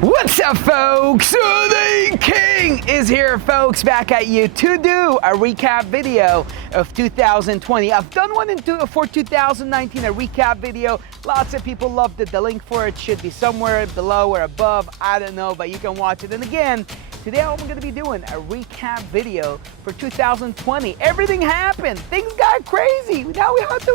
What's up, folks? The King is here, folks, back at you to do a recap video of 2020. I've done one for 2019, a recap video. Lots of people loved it. The link for it should be somewhere below or above. I don't know, but you can watch it. And again, today I'm going to be doing a recap video for 2020. Everything happened. Things got crazy. Now we have to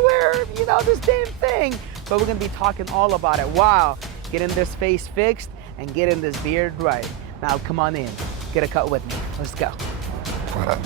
wear, this damn thing. But we're going to be talking all about it. Wow. Getting this face fixed and getting this beard right. Now come on in, get a cut with me. Let's go. All right.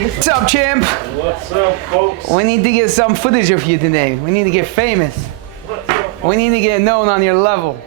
What's up, champ? What's up, folks? We need to get some footage of you today. We need to get famous. What's up, folks? We need to get known on your level.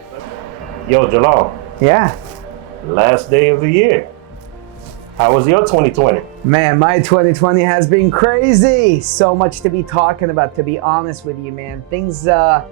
Yo, Jalal, Yeah. last day of the year. How was your 2020? Man, my 2020 has been crazy. So much to be talking about, to be honest with you, man. Things, I'm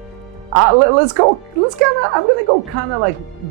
gonna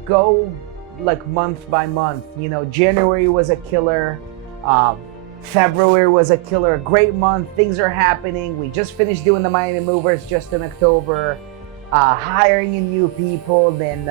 go month by month. January was a killer. February was a killer, a great month. Things are happening. We just finished doing the Miami Movers just in October, hiring in new people. Then,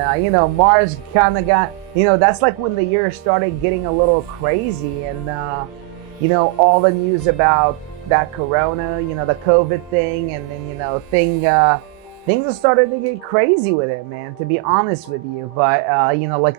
Mars kind of got, that's like when the year started getting a little crazy. And, all the news about that Corona, the COVID thing. And then, things have started to get crazy with it, man, to be honest with you. But,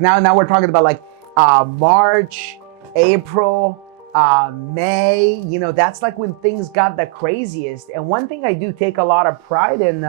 now we're talking about March, April, May, that's like when things got the craziest. And one thing I do take a lot of pride in,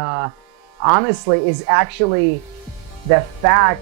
honestly, is actually the fact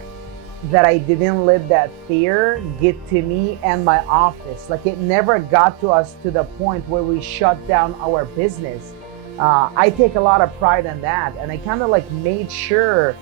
that I didn't let that fear get to me and my office. Like, it never got to us to the point where we shut down our business. I take a lot of pride in that, and I kind of made sure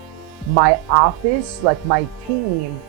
my office, my team,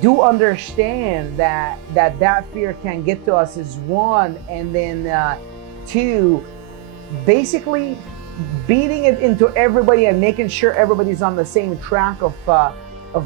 do understand that fear can get to us is one, and then two, basically beating it into everybody and making sure everybody's on the same track of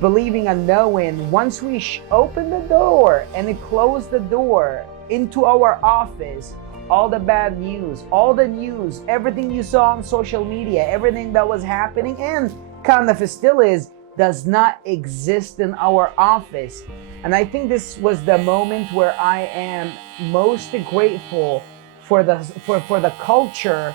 believing and knowing once we open the door and it closed the door into our office, all the bad news, all the news, everything you saw on social media, everything that was happening and kind of still is, does not exist in our office. And I think this was the moment where I am most grateful for the culture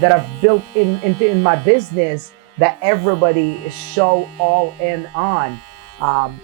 that I've built in my business, that everybody is so all in on.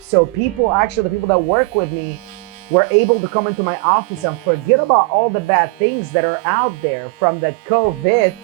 So the people that work with me were able to come into my office and forget about all the bad things that are out there, from the COVID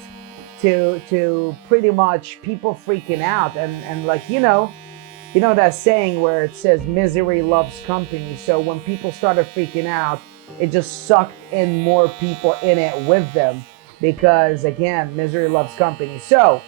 to pretty much people freaking out. And that saying where it says misery loves company. So when people started freaking out, it just sucked in more people in it with them, because again, misery loves company. So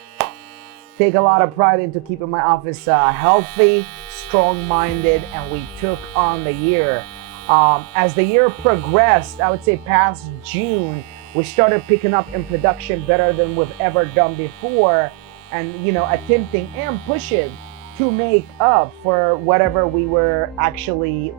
take a lot of pride into keeping my office healthy, strong-minded, and we took on the year. As the year progressed, I would say past June, we started picking up in production better than we've ever done before, and attempting and pushing to make up for whatever we were actually,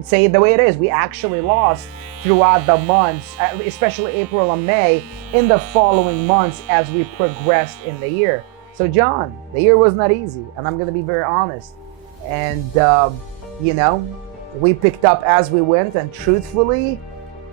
say it the way it is, we actually lost throughout the months, especially April and May, in the following months as we progressed in the year. So John, the year was not easy, and I'm gonna be very honest. And we picked up as we went, and truthfully,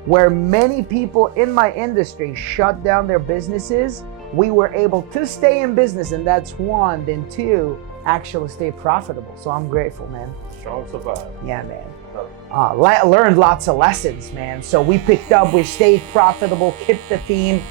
where many people in my industry shut down their businesses, we were able to stay in business, and that's one. Then two, actually stay profitable. So I'm grateful, man. Strong survive. Yeah, man. Learned lots of lessons, man. So we picked up, we stayed profitable, kept the team.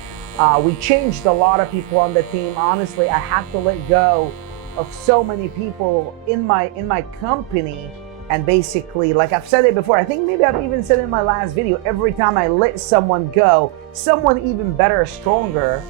We changed a lot of people on the team. Honestly, I had to let go of so many people in my company. And basically, like I've said it before, I think maybe I've even said it in my last video, every time I let someone go, someone even better, stronger,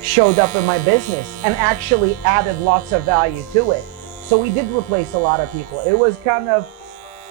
showed up in my business and actually added lots of value to it. So we did replace a lot of people. It was kind of,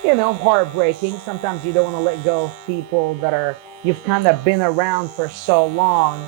heartbreaking. Sometimes you don't want to let go of people that you've kind of been around for so long.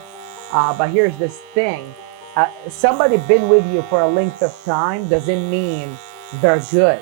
But here's this thing. Somebody been with you for a length of time doesn't mean they're good.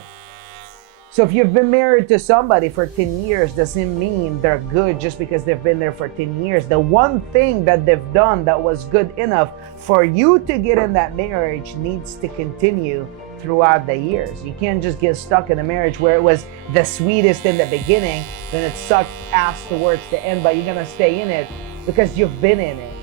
So if you've been married to somebody for 10 years, doesn't mean they're good just because they've been there for 10 years. The one thing that they've done that was good enough for you to get in that marriage needs to continue throughout the years. You can't just get stuck in a marriage where it was the sweetest in the beginning, then it sucked ass towards the end, but you're gonna stay in it because you've been in it.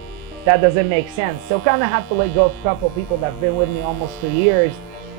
That doesn't make sense. So kind of have to let go of a couple people that have been with me almost 2 years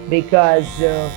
because the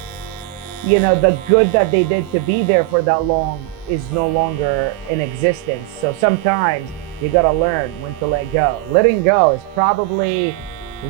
good that they did to be there for that long is no longer in existence. So sometimes you gotta learn when to let go. Letting go is probably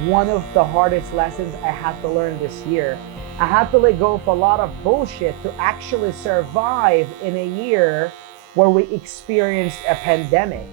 one of the hardest lessons I had to learn this year. I had to let go of a lot of bullshit to actually survive in a year where we experienced a pandemic.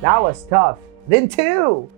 That was tough. Then two,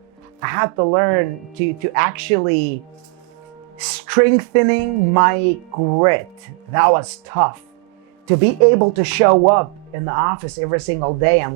I had to learn to actually strengthening my grit. That was tough. To be able to show up in the office every single day and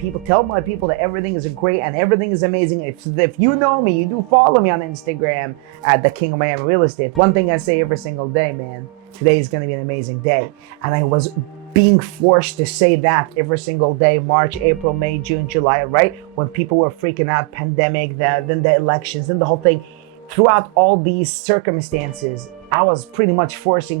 tell my people that everything is great and everything is amazing. If you know me, you do follow me on Instagram at the King of Miami Real Estate. One thing I say every single day, man, today is gonna be an amazing day. And I was being forced to say that every single day, March, April, May, June, July, right? When people were freaking out, pandemic, then the elections, then the whole thing. Throughout all these circumstances, I was pretty much forcing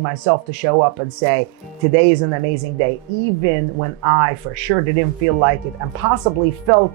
myself to show up and say, today is an amazing day, even when I for sure didn't feel like it and possibly felt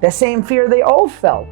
the same fear they all felt.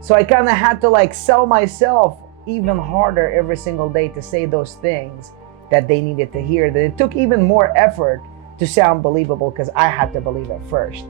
So I kind of had to sell myself even harder every single day to say those things that they needed to hear, that it took even more effort to sound believable because I had to believe it first.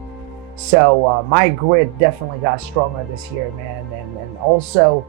So my grit definitely got stronger this year, man. And also,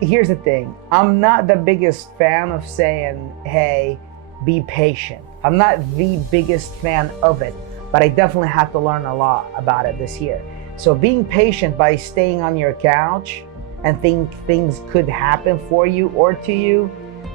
here's the thing. I'm not the biggest fan of saying, hey, be patient. I'm not the biggest fan of it, but I definitely had to learn a lot about it this year. So being patient by staying on your couch and think things could happen for you or to you,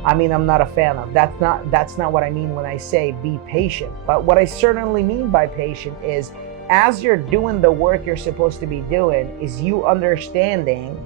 I'm not a fan of. That's not what I mean when I say be patient. But what I certainly mean by patient is as you're doing the work you're supposed to be doing, is you understanding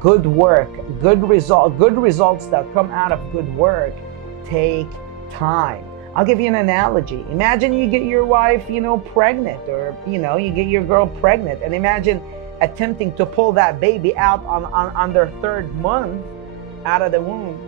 good work, good results that come out of good work take time. I'll give you an analogy. Imagine you get your wife, pregnant, or you get your girl pregnant, and imagine attempting to pull that baby out on their 3rd month out of the womb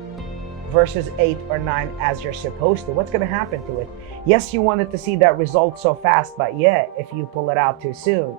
versus 8 or 9 as you're supposed to. What's going to happen to it? Yes, you wanted to see that result so fast, but yeah, if you pull it out too soon,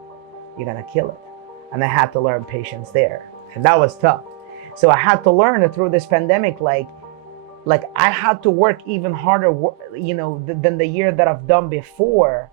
you're going to kill it. And I had to learn patience there. And that was tough. So I had to learn through this pandemic, I had to work even harder, than the year that I've done before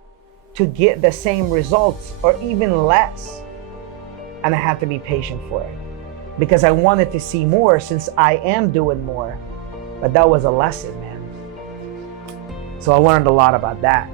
to get the same results or even less. And I had to be patient for it because I wanted to see more since I am doing more. But that was a lesson, man. So I learned a lot about that.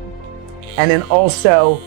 And then also,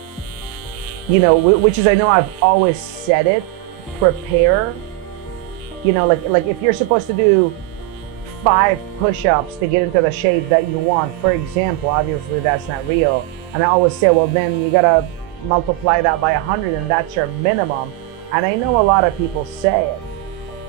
which is, I know I've always said it, prepare. If you're supposed to do 5 push-ups to get into the shape that you want, for example, obviously that's not real. And I always say, well, then you gotta multiply that by 100 and that's your minimum. And I know a lot of people say it,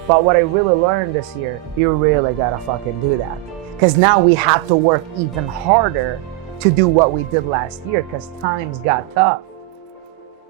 but what I really learned this year, you really gotta fucking do that. Because now we have to work even harder to do what we did last year because times got tough.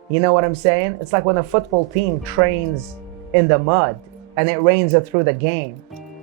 You know what I'm saying? It's like when a football team trains in the mud and it rains through the game.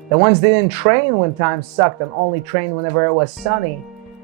The ones that didn't train when times sucked and only trained whenever it was sunny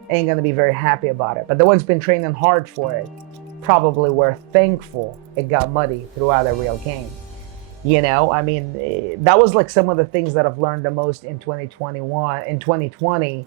ain't gonna be very happy about it. But the ones been training hard for it probably were thankful it got muddy throughout a real game. That was some of the things that I've learned the most in 2021. In 2020,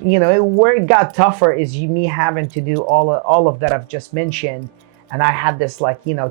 where it got tougher is me having to do all of that I've just mentioned. And I had this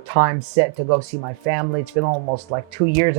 time set to go see my family. It's been almost 2 years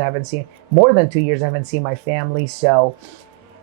more than 2 years I haven't seen my family. So,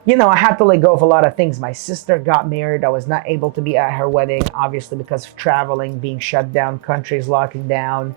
I had to let go of a lot of things. My sister got married. I was not able to be at her wedding, obviously because of traveling, being shut down, countries locking down.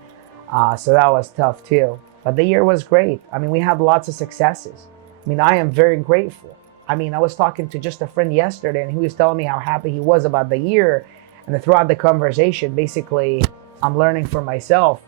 So that was tough too. But the year was great. We had lots of successes. I am very grateful. I was talking to just a friend yesterday and he was telling me how happy he was about the year. And throughout the conversation, basically, I'm learning for myself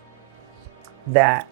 that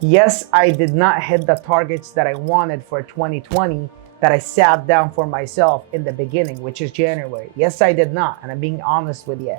yes, I did not hit the targets that I wanted for 2020 that I sat down for myself in the beginning, which is January. Yes, I did not. And I'm being honest with you,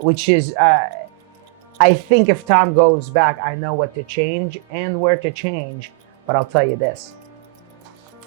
which is, I think if time goes back, I know what to change and where to change. But I'll tell you this,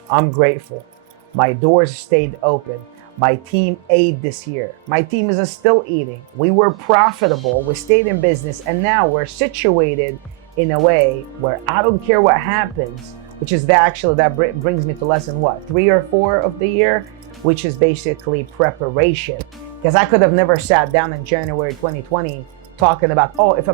I'm grateful. My doors stayed open. My team ate this year. My team is still eating. We were profitable. We stayed in business. And now we're situated in a way where I don't care what happens, which is that brings me to lesson what? 3 or 4 of the year, which is basically preparation. Because I could have never sat down in January 2020 talking about, oh, if a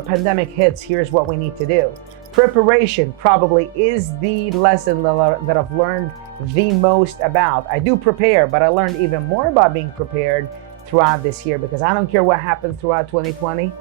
pandemic hits, here's what we need to do. Preparation probably is the lesson that I've learned the most about. I do prepare, but I learned even more about being prepared throughout this year, because I don't care what happens throughout 2020.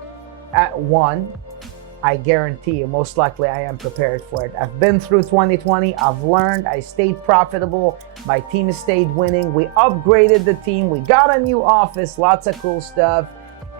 I guarantee you, most likely I am prepared for it. I've been through 2020, I've learned, I stayed profitable, my team stayed winning, we upgraded the team, we got a new office, lots of cool stuff,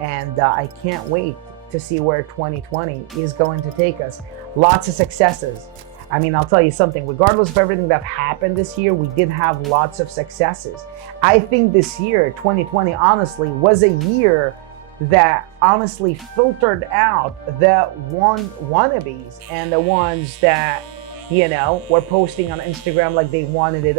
and I can't wait to see where 2020 is going to take us. Lots of successes. I mean, I'll tell you something, regardless of everything that happened this year, we did have lots of successes. I think this year, 2020, honestly, was a year that honestly filtered out the wannabes and the ones that, were posting on Instagram like they wanted it,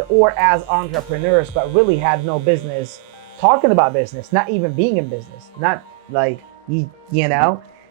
or as entrepreneurs, but really had no business talking about business, not even being in business, not like,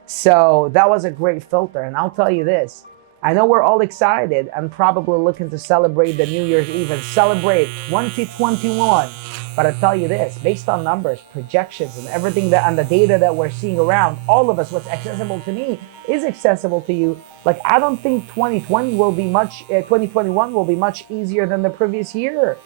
So that was a great filter. And I'll tell you this, I know we're all excited and probably looking to celebrate the New Year's Eve and celebrate 2021. But I tell you this, based on numbers, projections, and everything and the data that we're seeing around, all of us, what's accessible to me is accessible to you. Like, I don't think 2021 will be much easier than the previous year.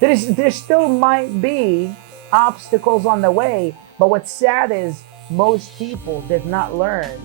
There still might be obstacles on the way, but what's sad is most people did not learn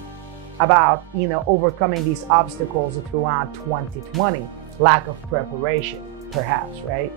about, overcoming these obstacles throughout 2020. Lack of preparation, perhaps, right?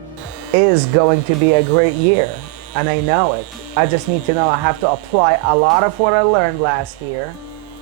Is going to be a great year, and I know it. I just need to know I have to apply a lot of what I learned last year,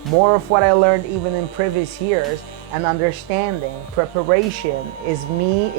more of what I learned even in previous years, and understanding preparation is me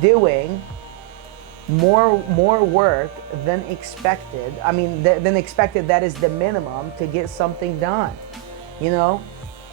doing more work than expected. Than expected, that is the minimum to get something done.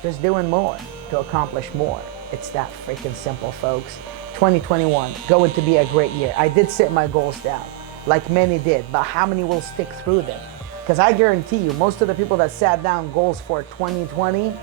Just doing more to accomplish more. It's that freaking simple, folks. 2021, going to be a great year. I did set my goals down, like many did, but how many will stick through them? Because I guarantee you, most of the people that sat down goals for 2020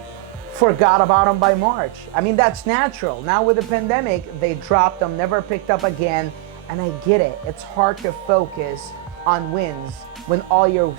forgot about them by March. That's natural. Now with the pandemic, they dropped them, never picked up again, and I get it. It's hard to focus on wins when all you're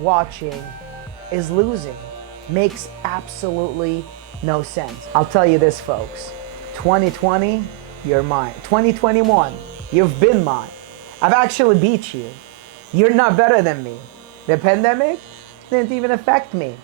watching is losing. Makes absolutely no sense. I'll tell you this, folks. 2020, you're mine. 2021, you've been mine. I've actually beat you. You're not better than me. The pandemic didn't even affect me.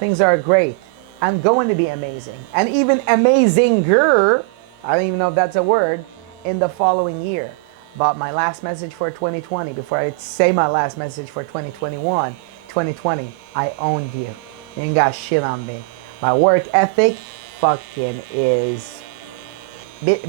Things are great. I'm going to be amazing. And even amazinger, I don't even know if that's a word, in the following year. But my last message for 2020, before I say my last message for 2021, 2020, I owned you. You ain't got shit on me. My work ethic fucking is...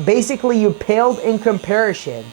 Basically, you paled in comparison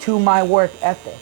to my work ethic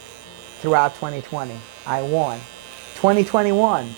throughout 2020. I won. 2021,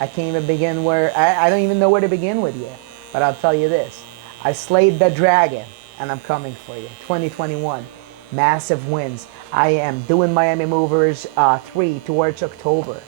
I can't even begin I don't even know where to begin with yet. But I'll tell you this. I slayed the dragon, and I'm coming for you. 2021, massive wins. I am doing Miami Movers 3 towards October.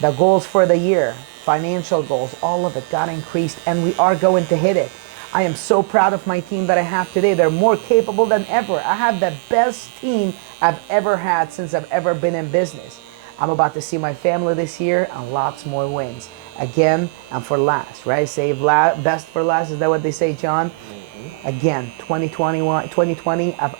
The goals for the year, financial goals, all of it got increased, and we are going to hit it. I am so proud of my team that I have today. They're more capable than ever. I have the best team I've ever had since I've ever been in business. I'm about to see my family this year and lots more wins. Again, I'm for last, right? Save best for last. Is that what they say, John? Mm-hmm. Again, 2020, I've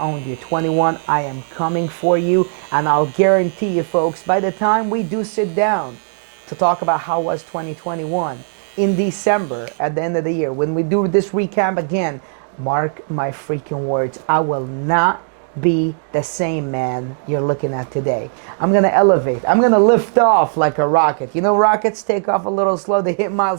owned you. 21, I am coming for you. And I'll guarantee you, folks, by the time we do sit down to talk about how was 2021, in December, at the end of the year, when we do this recap again, mark my freaking words, I will not be the same man you're looking at today. I'm gonna elevate. I'm gonna lift off like a rocket. Rockets take off a little slow. They hit mile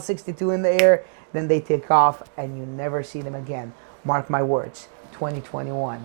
62 in the air, then they take off, and you never see them again. Mark my words. 2021,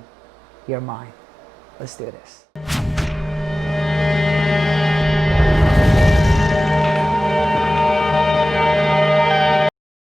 you're mine. Let's do this.